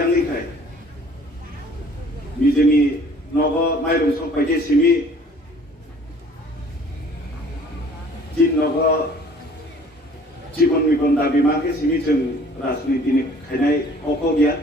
tangi kai bijemi nogo mairum sok paje simi jin nogo जीवन मिपन दाबी माके सिमी जों राजनीति नि खायनाय अख गैया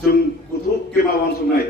जों कुथुक केमा वानसंनाय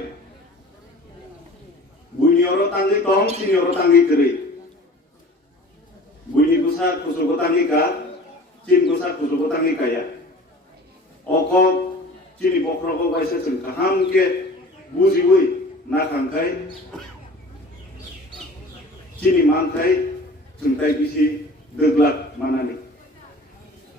बुनियारो तांगै दं चिनियारो तांगै गरै बुनि गुसा कुसुगो तांगै का चिन गुसा कुसुगो तांगै काया अख चिनि बख्रगो बायसा जों गाहाम के बुजिवै ना खांखाय चिनि मानखाय जों ताय बिसि दोग्लाक मानानै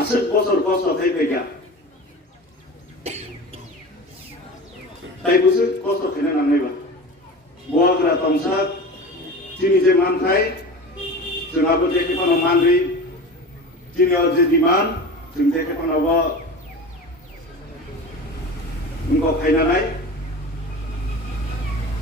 आसोर बसर खस्थ' थायबायगा तायबोसो खस्थ' खायना नांनायबा बहाग्रा तमसा दिनै जे मानखाय जोंहाबो जेखे फानाव मानरै दिनैयाव जे दिमान जों जेखे फानावबो उनखौ खायनानै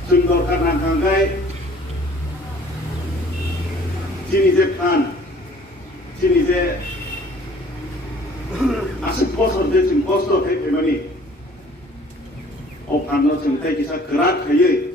जों दरखार नांखांखाय Chini je pan, Chini je asik bosor je sing bosor thay phemani, opano sing thay kisa kerat khaye,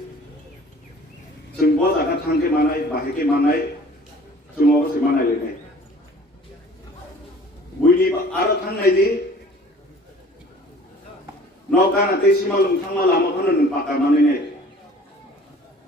sing bos akan thangke manai, baheke manai, semua se manai lagi. Buni aro thang naidi, nokan ate simalung thang malam opano nung pakar manai nai,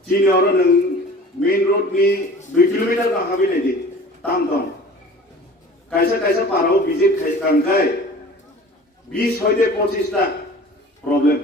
Chini orang nung main road ni 2 kilometer का हावी नहीं दी ताम ताम कैसा कैसा पाराओ visit कैसे कंकाय 20 होते 25 टा problem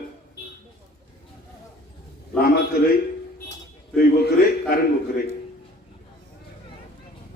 लामा करे दै बो करे कारण बो करे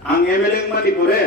आं एमएलए मानी करे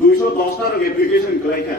210 टा एप्लीकेशन कलाइका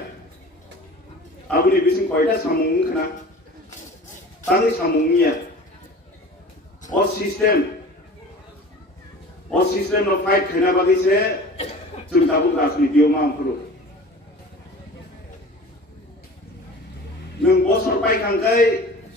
अब नि बिसिं कयटा सामुं खना तांनि सामुंनिया और सिस्टम नो फाइट खाना बाकी से जों दाबो राजनीतियाव मा ओंखारो नों बसर पाइखांखाय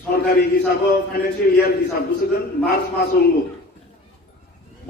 सरकारि हिसाबाव फाइनान्सियल इयार हिसाब बोसोगोन मार्च मासावनो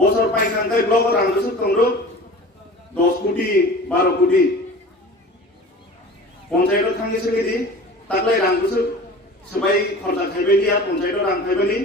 बसर पाइखांखाय ब्लक रांदोसो दंरो 10 कोटी 12 कोटी पन्चायत थांगिसो गदि ताकलाय रांदोसो सबाय खर्चा खायबायदिया पन्चायत रां खायबानि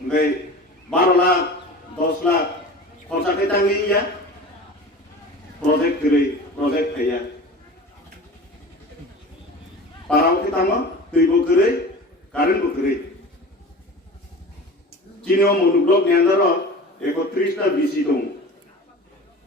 ओमफ्राय 12 लाख 10 लाख खर्चा खाय तांगिया प्रोजेक्ट गरै प्रोजेक्ट खाया पाराव के तामा दैबो गरै कारेन्ट बो गरै चिनियाव मुलुग नेंदार 31 टा बिसि दं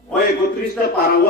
ओ 31 टा पाराव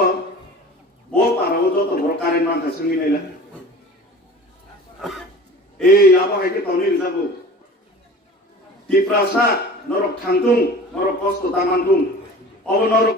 बो पाराव जत बर कारेन्ट मानखा सोंगिनायला ए याबो हायके पावनि रिजाबो Tiprasarok norok tangtung norok kosto tamantung, awo norok